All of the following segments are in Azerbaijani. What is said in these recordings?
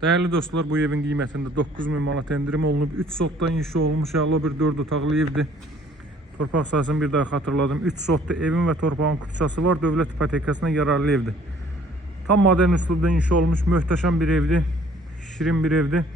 Değerli dostlar, bu evin qiymətində 9000 manat endirim olunub. 3 sotda inşa olmuş əla bir 4 otaqlı evdir. Torpaq sahəsini bir daha xatırladım. 3 sotda evin və torpağın kupçası var. Dövlət ipotekasına yararlı evdir. Tam modern üslubda inşa olmuş möhtəşəm bir evdir. Şirin bir evdir.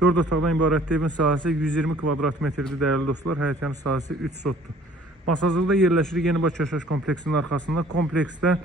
4 otaqdan ibarət evin sahəsi 120 kvadrat metrdir değerli dostlar. Həyətyanı sahəsi 3 sotdur. Masazırda yerləşir Yeni Bakı yaşayış kompleksinin arxasında. Kompleksdə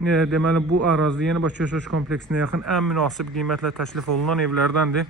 deməli bu ərazidə Yeni Bakı yaşayış kompleksinə yaxın ən münasib qiymətlə təklif olunan evlərdəndir.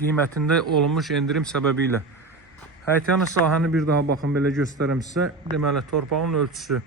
Qiymətində olmuş endirim səbəbilə. Həyətyanı sahəni bir daha baxın, belə göstərəm sizə. Deməli torpağın ölçüsü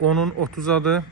onun 30-adır.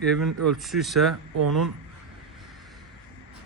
Evin ölçüsü isə onun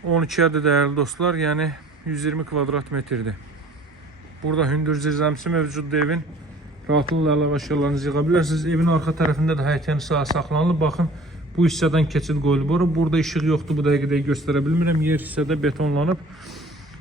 12-ədir değerli dostlar. Yəni 120 kvadrat metrdir. Burada hündür zirzəmisi mövcuddur evin. Rahatlıqla əlavə əşyalarınızı yığa bilərsiniz. Evin arxa tərəfində də həyətyanı sahə saxlanılıb. Baxın, bu hissədən keçid qoyulub. Burada işıq yoxdur, bu dəqiqədə göstərə bilmirəm. Yer hissədə betonlanıb.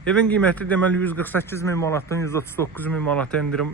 Evin qiyməti deməli 148.000 manatdan 139.000 manata endirim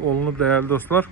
olunub değerli dostlar.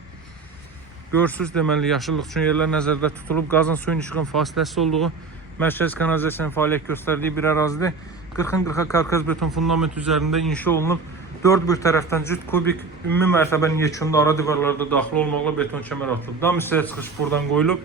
Görürsünüz, deməli yaşıllıq üçün yerlər nəzərdə tutulub. Qazın, suyun, işığın fasiləsiz olduğu, mərkəzi kanalizasiyanın fəaliyyət göstərdiyi bir ərazidir. 40-40 karkaz beton fundament üzərində inşa olunub. 4 bir tərəfdən cüt kubik ümumi mərtəbənin yekunda ara divarlarda daxil olmaqla beton kəmər atılıb. Dam hissəyə çıxış buradan qoyulub.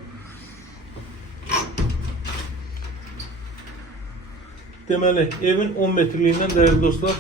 Deməli, evin 10 metrliyindən değerli dostlar,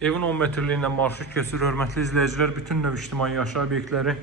evin 10 metrliyindən marşrut keçir. Hörmətli izləyicilər, bütün növ ictimai yaşayış obyektləri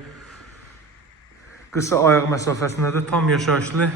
qısa ayaq məsafəsindədir. Tam yaşayışlı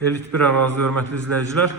elit bir ərazi, hörmətli izləyicilər.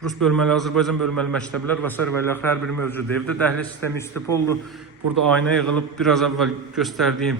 Rus bölməli, Azərbaycan bölməli məktəblər və s. hər biri mövcud. Evdə dəhliz sistemi istipoldur. Burada ayna yığılıb. Biraz əvvəl göstərdiyim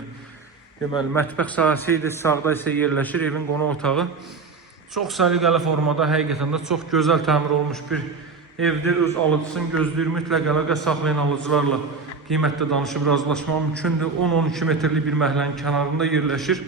deməli mətbəx sahəsi idi. Sağda isə yerləşir evin qonaq otağı. Çox səliqəli formada, həqiqətən də çox gözəl təmir olmuş bir evdir. Öz alıcısını gözləyir. Mütləq əlaqə saxlayan alıcılarla qiymətdə danışıb razılaşmaq mümkündür. 10-12 metrlik bir məhəllənin kənarında yerləşir.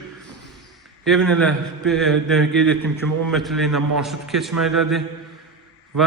Evin elə qeyd etdiyim kimi 10 metrliyindən marşrut keçməkdədir. Və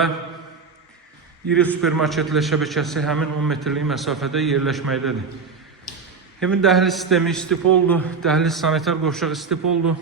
iri supermarketlə şəbəkəsi həmin 10 metrlik məsafədə yerləşməkdədir. Evin dəhliz sistemi istipoldur. Dəhliz sanitar qovşaq istipoldur.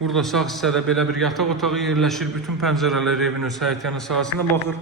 Burada sağ hissədə belə bir yataq otağı yerləşir. Bütün pəncərələr evin öz həyətyanı sahəsinə baxır.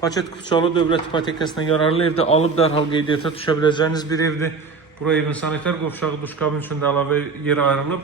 Paket kupçalı dövlət ipotekasına yararlı evdə alıb dərhal qeydiyyata düşə biləcəyiniz bir evdir. Buraya evin sanitar qovşağı, duş kabin üçün də əlavə yer ayrılıb.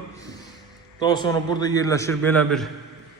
Daha sonra burada yerləşir belə bir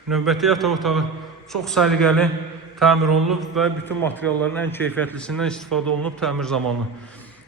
növbəti yataq otağı. Çox səliqəli təmir olunub və bütün materialların ən keyfiyyətlisindən istifadə olunub təmir zamanı.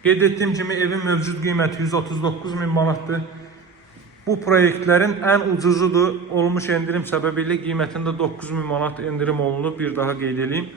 Qeyd etdiyim kimi evin mövcud qiyməti 139.000 manatdır. Bu proyektlərin ən ucuzudur. Olmuş endirim səbəbilə qiymətində 9.000 manat endirim olunub. Bir daha qeyd edeyim.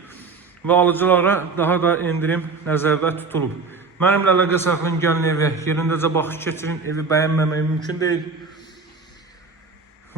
Və alıcılara daha da endirim nəzərdə tutulub. Mənimlə əlaqə saxlayın, gəlin evə, yerindəcə baxış keçirin. Evi bəyənməmək mümkün deyil.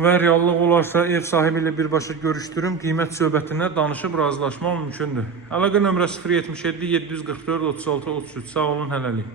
Və reallıq olarsa ev sahibi ilə birbaşa görüşdürüm, qiymət söhbətinə danışıb razılaşmaq mümkündür. Əlaqə nömrə 077 744 36 33. Sağ olun, hələlik.